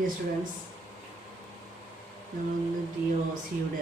Dear students, നമ്മളിന്ന് TOC-യുടെ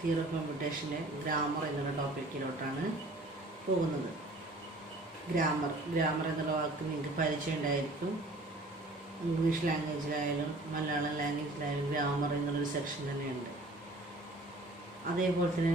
theory of കമ്പ്യൂട്ടേഷൻ്റെ grammar എന്നുള്ള ടോപ്പിക്കിലോട്ടാണ് പോകുന്നത്. ഗ്രാമർ എന്നുള്ള വാക്ക് നിങ്ങൾക്ക് പരിചയം ഉണ്ടായിരിക്കും. ഇംഗ്ലീഷ് ലാംഗ്വേജിലായാലും മലയാളം ലാംഗ്വേജിലായാലും ഗ്രാമർ എന്നുള്ളൊരു സെക്ഷൻ തന്നെയുണ്ട്. അതേപോലെ തന്നെ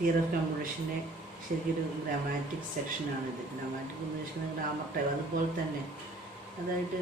തിയറി ഓഫ് കമ്പ്യൂട്ടേഷൻ്റെ ശരിക്കൊരു ഗ്രാമാറ്റിക് സെക്ഷനാണിത്. ഗ്രാമാറ്റിക് ഉദ്ദേശിക്കുന്നത് ഗ്രാമർ ടൈപ്പ്, അതുപോലെ തന്നെ അതായിട്ട്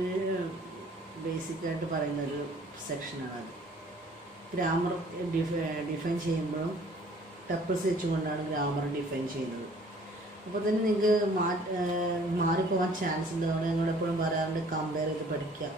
ബേസിക്കായിട്ട് പറയുന്നൊരു സെക്ഷനാണത്. ഗ്രാമർ ഡിഫൈൻ ചെയ്യുമ്പോഴും ടപ്പിൾസ് വെച്ചുകൊണ്ടാണ് ഗ്രാമർ ഡിഫൈൻ ചെയ്യുന്നത്. അപ്പോൾ തന്നെ നിങ്ങൾക്ക് മാറിപ്പോകാൻ ചാൻസ് ഉണ്ട്. അതുകൊണ്ട് ഞങ്ങൾ എപ്പോഴും പറയാറുണ്ട് കമ്പയർ ചെയ്ത് പഠിക്കുക.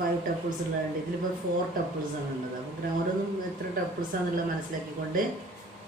5 ടപ്പിൾസ് ഉള്ളതുണ്ട്, ഇതിലിപ്പോൾ 4 ടപ്പിൾസ് ആണ് ഉള്ളത്. അപ്പോൾ ഓരോന്നും എത്ര ടപ്പിൾസ് ആണെന്നുള്ളത് മനസ്സിലാക്കിക്കൊണ്ട്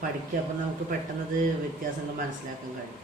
പഠിക്കുക. അപ്പോൾ നമുക്ക് പെട്ടെന്നത് വ്യത്യാസങ്ങൾ മനസ്സിലാക്കാൻ കഴിയും.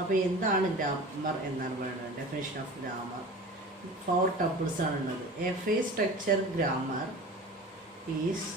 അപ്പോൾ എന്താണ് ഗ്രാമർ എന്നാണ് പറയുന്നത്. ഡെഫിനേഷൻ ഓഫ് ഗ്രാമർ 4 ടപ്പിൾസ് ആണുള്ളത്. A phrase structure grammar is,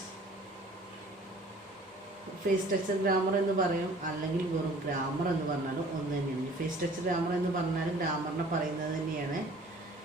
phrase structure grammar എന്ന് പറയും, അല്ലെങ്കിൽ വെറും ഗ്രാമർ എന്ന് പറഞ്ഞാലും ഒന്ന് തന്നെയാണ്. ഫേസ് സ്ട്രക്ചർ ഗ്രാമർ എന്ന് പറഞ്ഞാലും ഗ്രാമറിനെ പറയുന്നത് തന്നെയാണ്.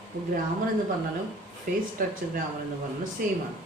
അപ്പോൾ ഗ്രാമർ എന്ന് പറഞ്ഞാലും ഫേസ് സ്ട്രക്ചർ ഗ്രാമർ എന്ന് പറഞ്ഞാലും സെയിം ആണ്.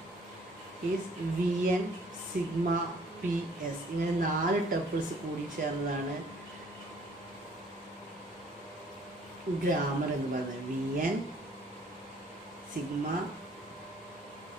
ഈസ് VN, സിഗ്മ, PS ഇങ്ങനെ 4 ടപ്പിൾസ് കൂടി ചേർന്നതാണ് ഗ്രാമർ എന്ന് പറയുന്നത്. VN, sigma,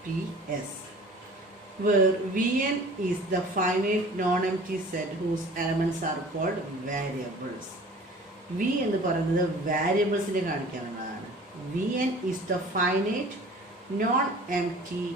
PS, where VN is the finite non-empty set whose elements are called variables. V എന്ന് പറയുന്നത് വാരിയബിൾസിനെ കാണിക്കാനുള്ളതാണ്. VN is the finite non-empty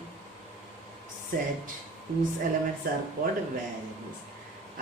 set whose elements are called variables.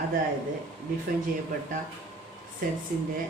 അതായത് define ചെയ്യപ്പെട്ട സെറ്റ്സിൻ്റെ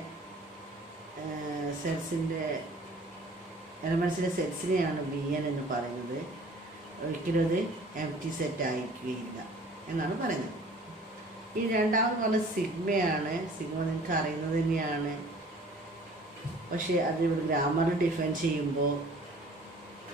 എലമെൻസിൻ്റെ സെറ്റ്സിനെയാണ് VN എന്ന് പറയുന്നത്. ഒരിക്കലും അത് എംപ്റ്റി സെറ്റ് ആയിരിക്കുകയില്ല എന്നാണ് പറയുന്നത്. ഈ രണ്ടാമത് പറഞ്ഞ സിഗ്മയാണ്. സിഗ്മ നിങ്ങൾക്ക് അറിയുന്നത് തന്നെയാണ്, പക്ഷേ അത് ഇവിടെ ഗ്രാമർ ഡിഫൈൻ ചെയ്യുമ്പോൾ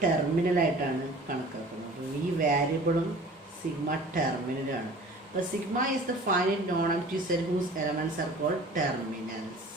ടെർമിനലായിട്ടാണ് കണക്കാക്കുന്നത്. അപ്പോൾ ഈ വാരിയബിളും സിഗ്മ ടെർമിനലാണ്. അപ്പോൾ sigma is the finite non empty set whose elements are called terminals.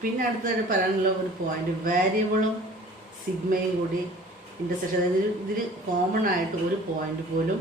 പിന്നെ അടുത്തതായിട്ട് പറയാനുള്ള ഒരു പോയിന്റ്, വാരിയബിളും സിഗ്മയും കൂടി ഇൻ്റർസെക്ഷൻ, അതായത് ഇതിൽ കോമൺ ആയിട്ട് ഒരു പോയിന്റ് പോലും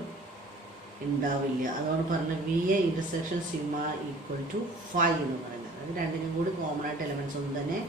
ഉണ്ടാവില്ല. അതുകൊണ്ട് പറഞ്ഞ VA intersection sigma equal to 5 എന്ന് പറയുന്നത്. അത് രണ്ടിനും കൂടി കോമൺ ആയിട്ട് എലമെൻറ്റ്സ് ഒന്നും തന്നെ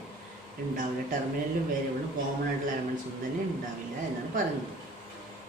ഉണ്ടാവില്ല. ടെർമിനലിലും വേരിയബിളും കോമൺ ആയിട്ടുള്ള എലമെൻറ്റ്സ് ഒന്നും തന്നെ ഉണ്ടാവില്ല എന്നാണ് പറയുന്നത്.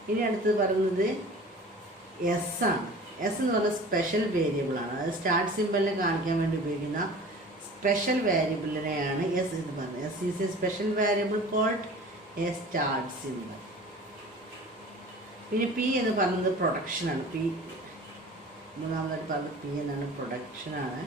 ഇനി അടുത്തത് പറയുന്നത് S ആണ്. S എന്ന് പറഞ്ഞാൽ സ്പെഷ്യൽ വേരിയബിളാണ്. അത് സ്റ്റാർട്ട് സിമ്പലിനെ കാണിക്കാൻ വേണ്ടി ഉപയോഗിക്കുന്ന സ്പെഷ്യൽ വേരിയബിളിനെയാണ് S എന്ന് പറയുന്നത്. S is a special variable called a start symbol. പിന്നെ P എന്ന് പറയുന്നത് പ്രൊഡക്ഷനാണ്. മൂന്നാമതായിട്ട് പറഞ്ഞത് P എന്നാണ്, പ്രൊഡക്ഷനാണ്.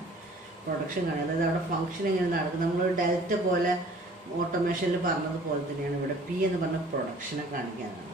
പ്രൊഡക്ഷൻ കാണിക്കുക, അതായത് അവിടെ ഫംഗ്ഷൻ എങ്ങനെ നടക്കും. നമ്മൾ ഡെൽറ്റ പോലെ ഓട്ടോമേഷനിൽ പറഞ്ഞതുപോലെ തന്നെയാണ് ഇവിടെ P എന്ന് പറഞ്ഞ പ്രൊഡക്ഷനെ കാണിക്കാനാണ്.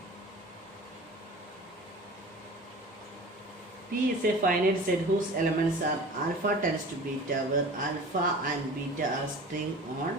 P is a finite set whose elements are alpha tends to beta, where alpha and beta are string on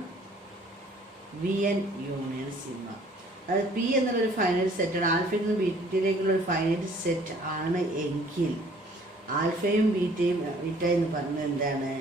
VN union sigma. അതായത് P എന്നുള്ളൊരു ഫൈനൈറ്റ് സെറ്റാണ്. ആൽഫയിൽ നിന്ന് ബീറ്റയിലേക്കുള്ള ഒരു ഫൈനൈറ്റ് സെറ്റ് ആണ് എങ്കിൽ ആൽഫയും ബീറ്റ എന്ന് പറയുന്നത് എന്താണ്?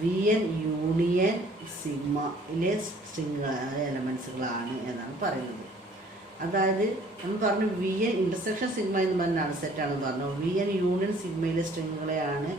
VN യൂണിയൻ സിഗ്മയിലെ സ്ട്രിങ്ങുകളായ എലമെൻസുകളാണ് എന്നാണ് പറയുന്നത്. അതായത് നമ്മൾ പറഞ്ഞു VN ഇൻ്റർസെക്ഷൻ സിഗ്മ എന്ന് പറഞ്ഞാണ് സെറ്റാണെന്ന് പറഞ്ഞു. VN യൂണിയൻ സിഗ്മയിലെ സ്ട്രിങ്ങുകളെയാണ്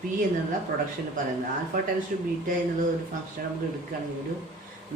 P എന്നുള്ള പ്രൊഡക്ഷനിൽ പറയുന്നത്. ആൽഫ ടെൻസ് ടു ബീറ്റ എന്നുള്ള ഒരു ഫംഗ്ഷൻ നമുക്ക് എടുക്കുകയാണെങ്കിൽ, ഒരു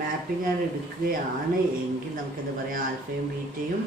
മാപ്പിംഗ് ആയിട്ട് എടുക്കുകയാണ് എങ്കിൽ നമുക്കെന്ത് പറയാം? ആൽഫയും ബീറ്റയും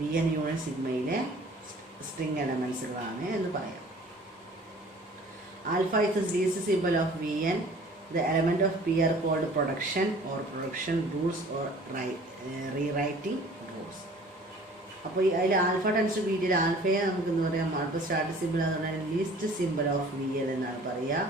VN യൂണിയൻ സിഗ്മയിലെ സ്ട്രിങ് എലമെൻസുകളാണ് എന്ന് പറയാം. Alpha is the least symbol of VN. The element of P are called production or production rules or rewriting rules. അപ്പോൾ അതിൽ ആൽഫ ടെൻസ് ടു ബീറ്റയിൽ ആൽഫയെ നമുക്ക് എന്താ പറയുക? ഇപ്പോൾ സ്റ്റാർട്ട് സിമ്പിൾ എന്ന് പറഞ്ഞാൽ ലീസ്റ്റ് സിമ്പിൾ ഓഫ് VN എന്നാണ് പറയുക.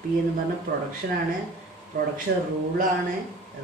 P എന്ന് പറഞ്ഞാൽ പ്രൊഡക്ഷനാണ്, പ്രൊഡക്ഷൻ റൂളാണ്,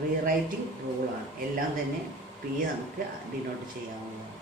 റീറൈറ്റിംഗ് റൂളാണ്. എല്ലാം തന്നെ P നമുക്ക് ഡിനോട്ട് ചെയ്യാവുന്നതാണ്.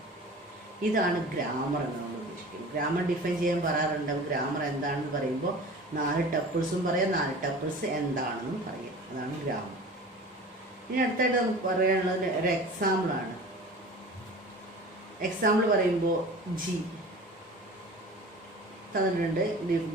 ഇതാണ് ഗ്രാമർ എന്നാണ് ഉദ്ദേശിക്കുന്നത്. ഗ്രാമർ ഡിഫൈൻ ചെയ്യാൻ പറയാറുണ്ട്. ഗ്രാമർ എന്താണെന്ന് പറയുമ്പോൾ 4 ടപ്പിൾസും പറയാം, 4 ടപ്പിൾസ് എന്താണെന്നും പറയാം. അതാണ് ഗ്രാമർ. ഇനി അടുത്തായിട്ട് നമുക്ക് പറയാനുള്ളത് ഒരു എക്സാമ്പിളാണ്. എക്സാമ്പിൾ പറയുമ്പോൾ G തന്നിട്ടുണ്ട്,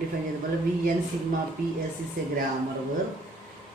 ഡിഫൈൻ ചെയ്തതുപോലെ VN sigma PS is a grammar where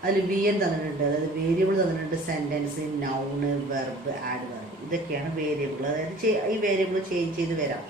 അതിൽ VN തന്നിട്ടുണ്ട്, അതായത് വേരിയബിൾ തന്നിട്ടുണ്ട്, sentence, noun, verb, add verb. ഇതൊക്കെയാണ് വേരിയബിൾ. അതായത് ഈ വേരിയബിൾ ചേഞ്ച് ചെയ്ത് വരാം.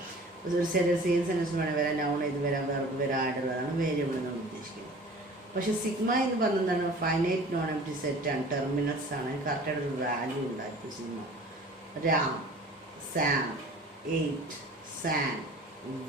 ഒരു സെൻറ്റൻസ് വേണം വരാം, നൗൺ ഇത് വരാം, വെർബ് വരാം, ആഡ് വരാണ് വേരിയബിൾ എന്നാണ് ഉദ്ദേശിക്കുന്നത്. പക്ഷെ സിഗ്മ എന്ന് പറഞ്ഞതാണ് ഫൈനൈറ്റ് നോൺ എംപ്റ്റി സെറ്റ് ആണ്, ടെർമിനൽസ് ആണ്. കറക്റ്റായിട്ടൊരു വാല്യൂ ഉണ്ടായിരിക്കും sigma. Ram, Sam, 8, San,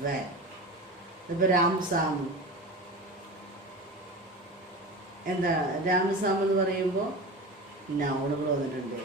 when. ഇപ്പോൾ രാം സാം എന്താ, രാമസാം എന്ന് പറയുമ്പോൾ നൗണുകൾ വന്നിട്ടുണ്ട്,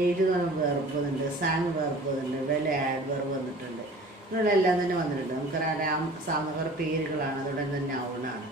8 എന്ന് പറയുമ്പോൾ വെർബ് വന്നിട്ടുണ്ട്, സാൻ വെർബ് വന്നിട്ടുണ്ട്, വെൽ ആഡ് വെർബ് വന്നിട്ടുണ്ട്. ഇങ്ങനെയുള്ള എല്ലാം തന്നെ വന്നിട്ടുണ്ട്. നമുക്കറിയാം രാം സാം എന്ന് പറയുന്ന പേരുകളാണ്, അതുകൊണ്ട് തന്നെ നൗണാണ്.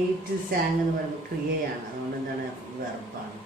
8 സാങ് എന്ന് പറയുമ്പോൾ ക്രിയയാണ്, അതുകൊണ്ട് എന്താണ് വെർബാണ്.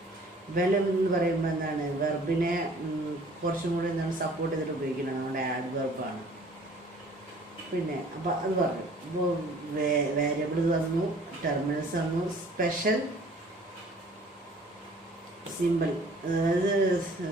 വെലം എന്ന് പറയുമ്പോൾ എന്താണ് വെർബിനെ കുറച്ചും കൂടി എന്താണ് സപ്പോർട്ട് ചെയ്തിട്ട് ഉപയോഗിക്കുന്നത്, അതുകൊണ്ട് ആഡ് വെർബാണ്. പിന്നെ അപ്പോൾ അത് പറഞ്ഞു. ഇപ്പോൾ വേരിയബിൾ തന്നു, ടെർമിനൽസ് തന്നു, സ്പെഷ്യൽ സിമ്പിൾ, അതായത്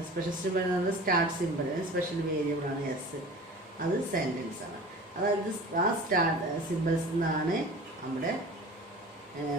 സ്പെഷ്യൽ സിമ്പിൾ എന്ന് പറഞ്ഞാൽ സ്റ്റാർട്ട് സിമ്പിൾ, സ്പെഷ്യൽ വേരിയബിളാണ് എസ്, അത് സെൻറ്റൻസ് ആണ്. അതായത് ആ സ്റ്റാർട്ട് സിമ്പിൾസിൽ നിന്നാണ് നമ്മുടെ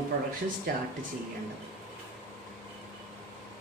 പ്രൊഡക്ഷൻ സ്റ്റാർട്ട് ചെയ്യേണ്ടത്.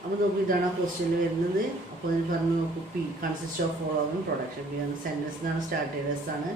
അപ്പോൾ നോക്കൂ, ഇതാണ് ആ ക്വസ്റ്റ്യനിൽ വരുന്നത്. അപ്പോൾ അതിന് പറഞ്ഞു നോക്കൂ, P consist of following production. P ആണ് സെൻറ്റൻസിൽ നിന്നാണ് സ്റ്റാർട്ട് ചെയ്തത്, എസ് ആണ്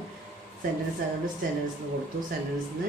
സെൻറ്റൻസ് ആയതുകൊണ്ട് സെൻറ്റൻസിന് കൊടുത്തു. സെൻറ്റൻസിന്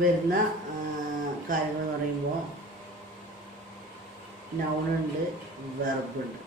വരുന്ന കാര്യങ്ങൾ എന്ന് പറയുമ്പോൾ നൗണുണ്ട്, വെർബുണ്ട്.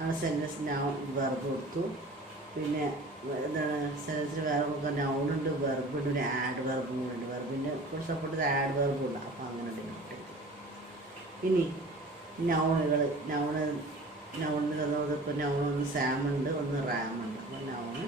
ആണ് സെൻറ്റൻസ് നൗൺ വെർബ് കൊടുത്തു. പിന്നെ എന്താണ് സെൻറ്റൻസിന് വേറെ കൊടുക്കുക, നൗണുണ്ട്, വെർബുണ്ട്, പിന്നെ ആഡ് വെർബും കൂടെ ഉണ്ട്. വെർബിൻ്റെ കുറച്ച് സപ്പോർട്ട് ചെയ്ത് ആഡ് വെർബും ഉണ്ട്. അപ്പോൾ അങ്ങനെ ഡിനോട്ട് ചെയ്തു. ഇനി നൗണുകൾ, നൗണിന് തന്നത് ഇപ്പോൾ നൗൺ ഒന്ന് സാം ഉണ്ട്, ഒന്ന് റാം ഉണ്ട്. അപ്പോൾ നൗണ്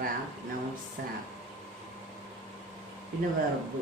റാം, നൗൺ സാം. പിന്നെ വെർബ്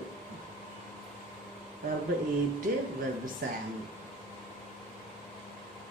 8, വെർബ് സാം.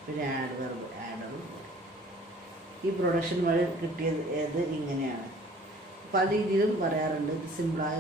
പിന്നെ ആഡ് വെർബ് ആഡറും. ഈ പ്രൊഡക്ഷൻ വഴി കിട്ടിയത് ഏത് ഇങ്ങനെയാണ്. പല രീതിയിലും പറയാറുണ്ട്. ഇത് സിമ്പിളായ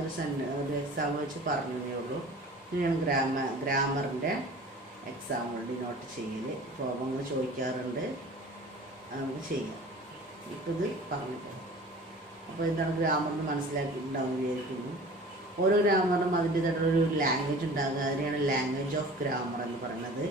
ഒരു എക്സാം വെച്ച് പറഞ്ഞതേ ഉള്ളൂ. ഇങ്ങനെയാണ് ഗ്രാമറിൻ്റെ എക്സാമുകൾ ഡിനോട്ട് ചെയ്യൽ. പ്രോബ്ലങ്ങൾ ചോദിക്കാറുണ്ട്, നമുക്ക് ചെയ്യാം. ഇപ്പോൾ ഇത് പറഞ്ഞിട്ട് അപ്പോൾ എന്താണ് ഗ്രാമറിന് മനസ്സിലാക്കിയിട്ടുണ്ടാവും വിചാരിക്കുന്നു. ഓരോ ഗ്രാമറിനും അതിൻ്റേതായിട്ടുള്ളൊരു ലാംഗ്വേജ് ഉണ്ടാകുക, അതിനെയാണ് ലാംഗ്വേജ് ഓഫ് ഗ്രാമർ എന്ന് പറയുന്നത്.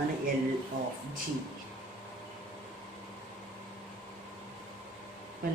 ആണ് LOG. ഇപ്പോൾ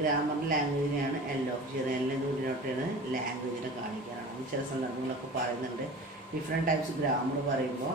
ഗ്രാമറിൻ്റെ ലാംഗ്വേജിനെയാണ് LOG. എല്ലാം ഡിനോട്ടാണ് ലാംഗ്വേജിനെ കാണിക്കാനാണ്. ചില സന്ദർഭങ്ങളൊക്കെ പറയുന്നുണ്ട്. ഡിഫറെൻറ്റ് ടൈപ്സ് ഗ്രാമർ പറയുമ്പോൾ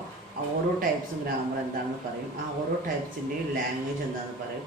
ഓരോ ടൈപ്സും ഗ്രാമർ എന്താണെന്ന് പറയും, ആ ഓരോ ടൈപ്സിൻ്റെയും ലാംഗ്വേജ് എന്താണെന്ന് പറയും.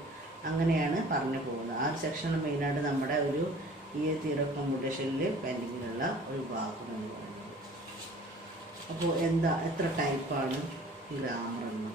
അങ്ങനെയാണ് പറഞ്ഞു പോകുന്നത്. ആ ഒരു സെക്ഷനാണ് മെയിനായിട്ട് നമ്മുടെ ഒരു ഈ തിയറി ഓഫ് കമ്പ്യൂട്ടേഷനിൽ പെൻഡിങ്ങിലുള്ള ഒരു ഭാഗം എന്ന് പറയുന്നത്. അപ്പോൾ എത്ര ടൈപ്പാണ് ഗ്രാമർ എന്ന്.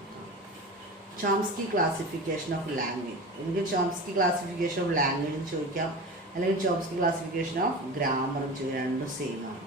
Chomsky classification of language. എനിക്ക് ചോംസ്കി ക്ലാസിഫിക്കേഷൻ ഓഫ് ലാംഗ്വേജ് എന്ന് ചോദിക്കാം, അല്ലെങ്കിൽ ചോംസ്കി ക്ലാസിഫിക്കേഷൻ ഓഫ് ഗ്രാമർ എന്ന് ചോദിക്കാം. രണ്ടും സെയിം ആണ്.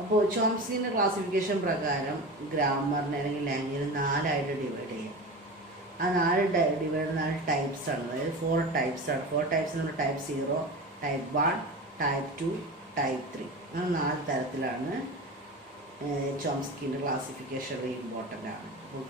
അപ്പോൾ ചോംസ്കിൻ്റെ ക്ലാസിഫിക്കേഷൻ പ്രകാരം ഗ്രാമറിനെ അല്ലെങ്കിൽ ലാംഗ്വേജിനെ 4ആയിട്ട് ഡിവൈഡ് ചെയ്യാം. ആ 4 ടൈപ്സ് ആണ്, അതായത് 4 ടൈപ്സ് ആണ്. 4 ടൈപ്സ് എന്ന് പറഞ്ഞാൽ ടൈപ്പ് 0, ടൈപ്പ് 1, ടൈപ്പ് 2, ടൈപ്പ് 3. അങ്ങനെ 4 തരത്തിലാണ് ചോംസ്കിൻ്റെ ക്ലാസിഫിക്കേഷൻ ഇമ്പോർട്ടൻ്റ് ആണ്. അപ്പോൾ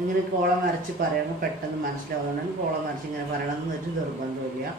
ഇങ്ങനെ കോളം വരച്ച് പറയണം, പെട്ടെന്ന് മനസ്സിലാവുന്നതാണ് കോളം വരച്ച് ഇങ്ങനെ പറയണമെന്ന് ഒരു നിർബന്ധമില്ല.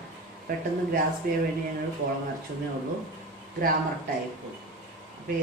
പെട്ടെന്ന് ഗ്രാസ്പ് ചെയ്യാൻ വേണ്ടി ഞങ്ങൾ കോളം വരച്ചതേ ഉള്ളൂ. Grammar type. അപ്പോൾ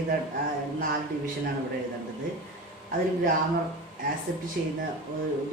4 ഡിവിഷനാണ് ഇവിടെ എഴുതേണ്ടത്. അതിൽ ഗ്രാമർ ആക്സെപ്റ്റ് ചെയ്യുന്ന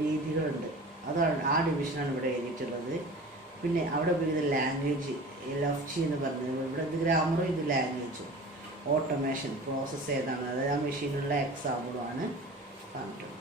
രീതികളുണ്ട്, അതാണ് ആ ഡിവിഷനാണ് ഇവിടെ എഴുതിയിട്ടുള്ളത്. പിന്നെ അവിടെ ഉപയോഗിക്കുന്ന ലാംഗ്വേജ് LOG എന്ന് പറഞ്ഞത്, ഇവിടെ ഇത് ഗ്രാമറും ഇത് ലാംഗ്വേജും. ഓട്ടോമേഷൻ പ്രോസസ്സ് ഏതാണ്, അതായത് ആ മെഷീനുള്ള എക്സാമ്പിളുമാണ് പറഞ്ഞിട്ടുള്ളത്.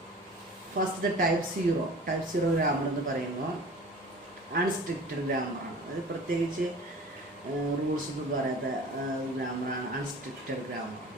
First type 0. ടൈപ്പ് 0 ഗ്രാമർ എന്ന് പറയുമ്പോൾ അൺസ്ട്രിക്റ്റഡ് ഗ്രാമറാണ്. അത് പ്രത്യേകിച്ച് റൂൾസ് ഒന്നും പറയാത്ത ഗ്രാമറാണ്, അൺസ്ട്രിക്റ്റഡ് ഗ്രാമറാണ്.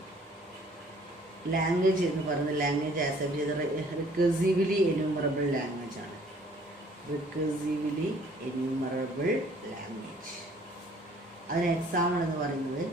ലാംഗ്വേജ് എന്ന് പറയുന്നത് ലാംഗ്വേജ് ആക്സെപ്റ്റ് ചെയ്ത റിക്കർസീവ്ലി എന്യൂമറബിൾ ലാംഗ്വേജ് ആണ്. റിക്കർസീവ്ലി എന്യൂമറബിൾ ലാംഗ്വേജ്. അതിന് എക്സാമ്പിൾ എന്ന് പറയുന്നത്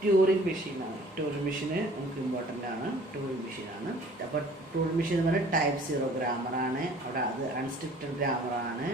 ട്യൂറിംഗ് മെഷീനാണ്. ട്യൂറിംഗ് മെഷീന് നമുക്ക് ഇമ്പോർട്ടൻ്റ് ആണ്. ട്യൂറിംഗ് മെഷീനാണ്. അപ്പോൾ ട്യൂറിംഗ് മെഷീൻ എന്ന് പറഞ്ഞാൽ ടൈപ്പ് 0 ഗ്രാമറാണ്. അവിടെ അത് അൺസ്ട്രിക്റ്റഡ് ഗ്രാമറാണ്.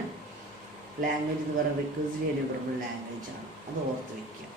ലാംഗ്വേജ് എന്ന് പറയുന്നത് റിക്കർസീവ്ലി എന്യൂമറബിൾ ലാംഗ്വേജ് ആണ്. അത് ഓർത്ത് വയ്ക്കുക.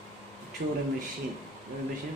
ട്യൂറിംഗ് മെഷീൻ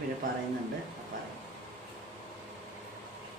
പിന്നെ പറയുന്നുണ്ട്, പറയാം.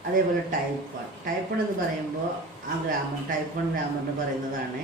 അതേപോലെ ടൈപ്പ് 1. ടൈപ്പ് 1 എന്ന് പറയുമ്പോൾ ആ ഗ്രാമർ ടൈപ്പ് 1 ഗ്രാമറിന് പറയുന്നതാണ്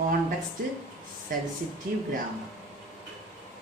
കോണ്ടെക്സ്റ്റ് സെൻസിറ്റീവ് ഗ്രാമർ.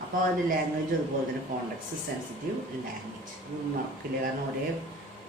അപ്പോൾ അതിൻ്റെ ലാംഗ്വേജ് അതുപോലെ തന്നെ കോണ്ടെക്സ്റ്റ് സെൻസിറ്റീവ് ലാംഗ്വേജ് മറക്കില്ല, കാരണം ഒരേ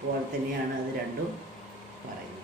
പോലെ തന്നെയാണ് അത് രണ്ടും പറയുന്നത്.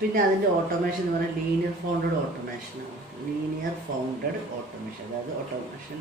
പിന്നെ അതിൻ്റെ ഓട്ടോമേഷൻ എന്ന് പറയുന്നത് ലീനിയർ ഫൗണ്ടഡ് ഓട്ടോമേഷനാണ്. ലീനിയർ ഫൗണ്ടഡ് ഓട്ടോമേഷൻ, അതായത് ഓട്ടോമേഷൻ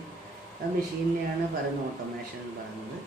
മെഷീനിനെയാണ് പറയുന്നത് ഓട്ടോമേഷൻ എന്ന് പറയുന്നത്.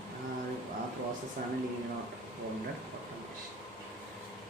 ആ പ്രോസസ്സാണ് ലീനിയർ ഫൗണ്ടഡ് ഓട്ടോമേഷൻ.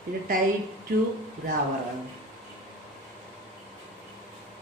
പിന്നെ ടൈപ്പ് 2 ഗ്രാമറാണ്.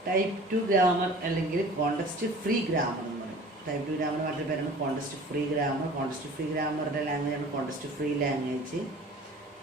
ടൈപ്പ് 2 ഗ്രാമർ അല്ലെങ്കിൽ കോണ്ടെക്സ്റ്റ് ഫ്രീ ഗ്രാമർ എന്ന് പറയും. ടൈപ്പ് 2 ഗ്രാമർ മറ്റൊരു പേരാണ് context free grammar. Context free ഗ്രാമറിൻ്റെ ലാംഗ്വേജാണ് കോണ്ടെക്സ്റ്റ് ഫ്രീ ലാംഗ്വേജ്.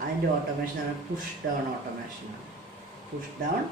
അതിൻ്റെ ഓട്ടോമേഷനാണ് പുഷ് ഡൗൺ ഓട്ടോമേഷനാണ്. Push down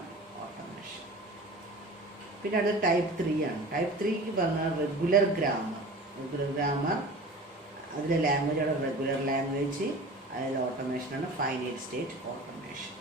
automation. പിന്നെ അടുത്ത ടൈപ്പ് 3 ആണ്. ടൈപ്പ് 3ക്ക് പറഞ്ഞാൽ റെഗുലർ ഗ്രാമർ. റെഗുലർ ഗ്രാമർ അതിലെ ലാംഗ്വേജാണ് റെഗുലർ ലാംഗ്വേജ്. അതിൽ ഓട്ടോമേഷനാണ് ഫൈനൈറ്റ് സ്റ്റേറ്റ് ഓട്ടോമേഷൻ.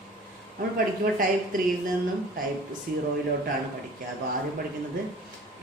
നമ്മൾ പഠിക്കുമ്പോൾ ടൈപ്പ് 3യിൽ നിന്നും ടൈപ്പ് 0യിലോട്ടാണ് പഠിക്കുക. അപ്പോൾ ആദ്യം പഠിക്കുന്നത്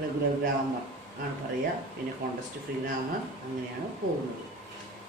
റെഗുലർ ഗ്രാമർ ആണ് പറയുക, പിന്നെ കോണ്ടെക്സ്റ്റ് ഫ്രീ ഗ്രാമർ, അങ്ങനെയാണ് പോകുന്നത്.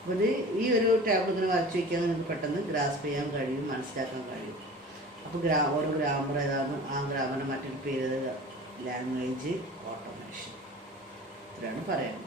അപ്പോൾ ഇത് ഈ ഒരു ടേബിൾ ഇങ്ങനെ വരച്ച് വയ്ക്കാൻ നിങ്ങൾക്ക് പെട്ടെന്ന് ഗ്രാസ്പ് ചെയ്യാൻ കഴിയും, മനസ്സിലാക്കാൻ കഴിയും. അപ്പോൾ ഓരോ ഗ്രാമർ ഏതാണ്, ആ ഗ്രാമറിന് മറ്റൊരു പേര് ലാംഗ്വേജ് ഓട്ടോമേഷൻ, ഇത്രയാണ് പറയുന്നത്.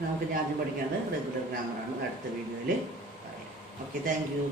നമുക്ക് ആദ്യം പഠിക്കേണ്ടത് റെഗുലർ ഗ്രാമറാണ്. അടുത്ത വീഡിയോയിൽ പറയാം. Okay, thank you.